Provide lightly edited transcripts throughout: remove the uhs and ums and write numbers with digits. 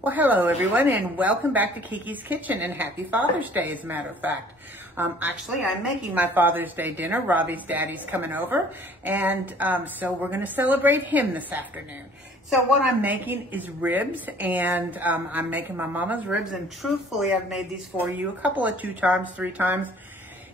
Well, hello everyone, and welcome back to Kiki's Kitchen, and happy Father's Day, as a matter of fact. Actually, I'm making my Father's Day dinner. Robbie's daddy's coming over, and so we're going to celebrate him this afternoon. So what I'm making is ribs, and I'm making my mama's ribs, and truthfully, I've made these for you a couple of 2 times, 3 times,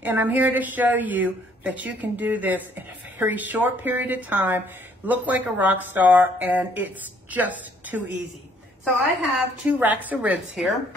and I'm here to show you that you can do this in a very short period of time, look like a rock star, and it's just too easy. So I have 2 racks of ribs here.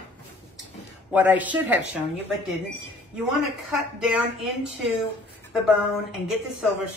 What I should have shown you, but didn't. You want to cut down into the bone and get the silver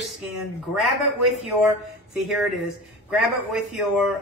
skin. Grab it with your, see here it is. Grab it with your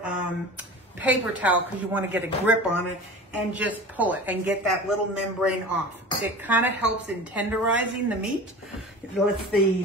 paper towel because you want to get a grip on it, and just pull it and get that little membrane off. It kind of helps in tenderizing the meat. It lets the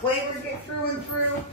flavor get through and through.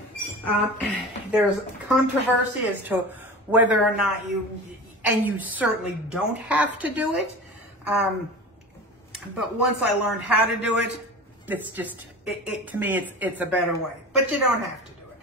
There's controversy as to whether or not you certainly don't have to do it. But once I learned how to do it, it's just, to me, it's a better way, but you don't have to do it.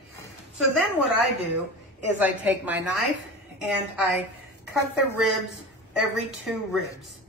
So then what I do is I take my knife and I cut the ribs every 2 ribs.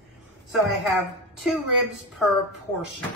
So I have 2 ribs per portion.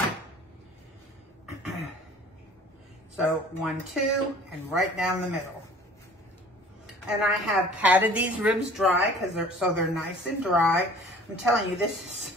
So 1, 2, and right down the middle. And I have patted these ribs dry because they're nice and dry. I'm telling you, this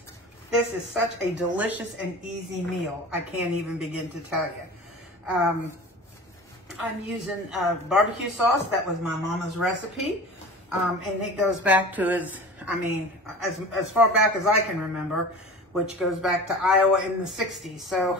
is such a delicious and easy meal. I can't even begin to tell you. I'm using barbecue sauce. That was my mama's recipe. And it goes back to as far back as I can remember, which goes back to Iowa in the 60s. So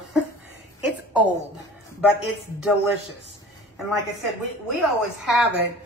it's old, but it's delicious. And like I said, we always have it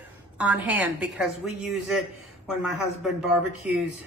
on hand because we use it when my husband grills.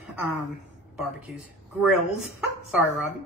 Sorry, Robbie.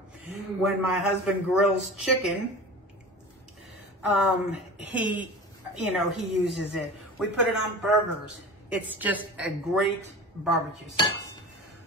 When my husband grills chicken, he uses it. We put it on burgers. It's just a great barbecue sauce.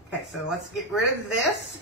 Okay, so let's get rid of this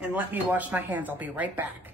and let me wash my hands. I'll be right back.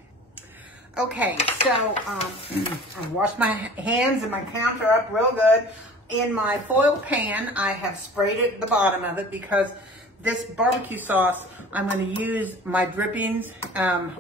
Okay, so I washed my hands and my counter up real good. In my foil pan, I have sprayed it the bottom of it because this barbecue sauce, I'm going to use my drippings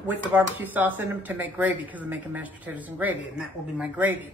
with the barbecue sauce in them to make gravy because I'm making mashed potatoes and gravy, and that will be my gravy.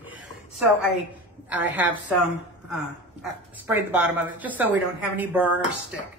So I have some sprayed the bottom of it just so we don't have any burn or stick.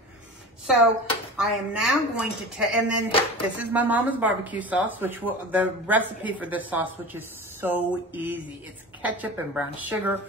So I am now going to and then this is my mama's barbecue sauce, the recipe for this sauce, which is so easy. It's ketchup and brown sugar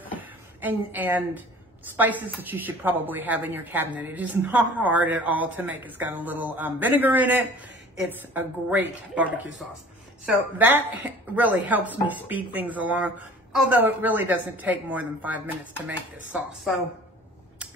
and spices that you should probably have in your cabinet. It is not hard at all to make. It's got a little vinegar in it. It's a great barbecue sauce. So that really helps me speed things along, although it really doesn't take more than 5 minutes to make this sauce. So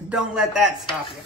don't let that stop you.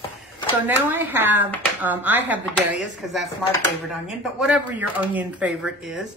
So now I have the dahlias because that's my favorite onion, but whatever your onion favorite is.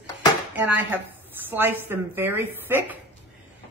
And I have sliced them very thick,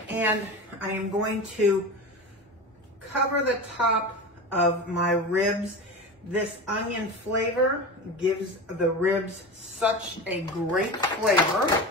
and I am going to cover the top of my ribs. This onion flavor gives the ribs such a great flavor.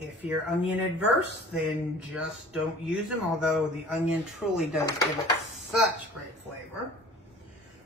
If you're onion adverse, then just don't use them, although the onion truly does give it such great flavor.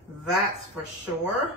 That's for sure.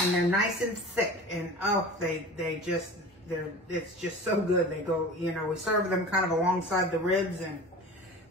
And they're nice and thick, and oh, it's just so good. They go, we serve them kind of alongside the ribs, and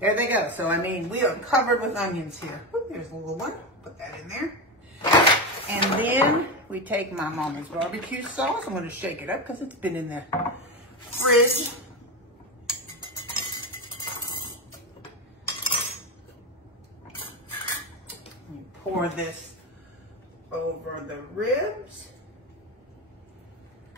there they go. So, we are covered with onions here. Oop, there's a little one. Put that in there. And then we take my mama's barbecue sauce. I'm going to shake it up because it's been in the fridge. And pour this over the ribs.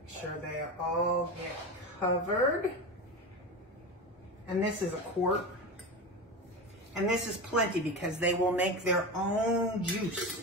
Make sure they all get covered. And this is a quart. And this is plenty because they will make their own juice.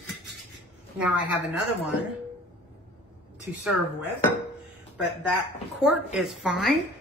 Now I have another one to serve with, but that quart is fine.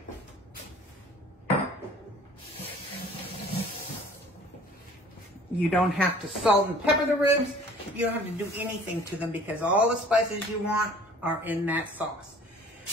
You don't have to salt and pepper the ribs. You don't have to do anything to them because all the spices you want are in that sauce.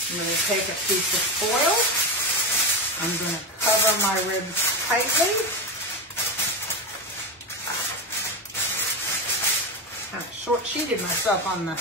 I'm going to take a piece of foil. I'm going to cover my ribs tightly. Kind of short-sheeted myself on the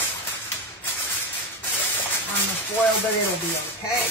foil, but it'll be okay.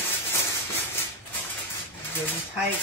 Good and tight.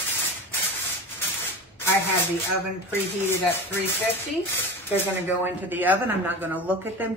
I have the oven preheated at 350. They're going to go into the oven. I'm not going to look at them.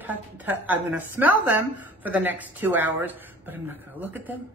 I'm going to smell them for the next 2 hours, but I'm not going to look at them.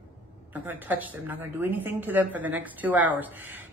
I'm not going to touch them. I'm not going to do anything to them for the next 2 hours.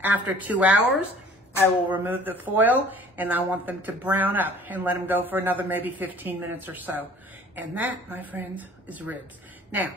After 2 hours, I will remove the foil, and I want them to brown up and let them go for another maybe 15 minutes or so. And that, my friends, is ribs. Now,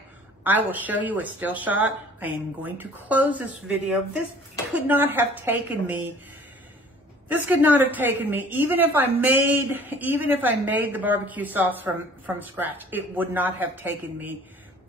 I will show you a still shot. I am going to close this video. This could not have taken me, even if I made the barbecue sauce from scratch, it would not have taken me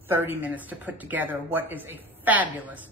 30 minutes to put together what is a fabulous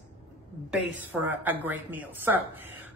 base for a great meal. So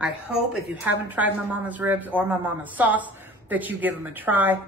I hope if you haven't tried my mama's ribs or my mama's sauce that you give them a try.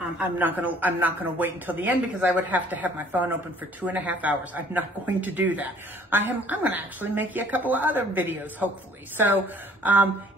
I'm not gonna wait until the end because I would have to have my phone open for 2.5 hours. I'm not going to do that. I'm gonna actually make you a couple of other videos, hopefully. So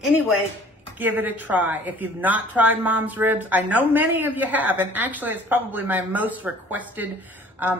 anyway, give it a try. If you've not tried mom's ribs, I know many of you have, and actually it's probably my most requested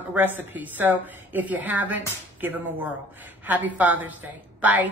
recipe. So if you haven't, give them a whirl. Happy Father's Day. Bye.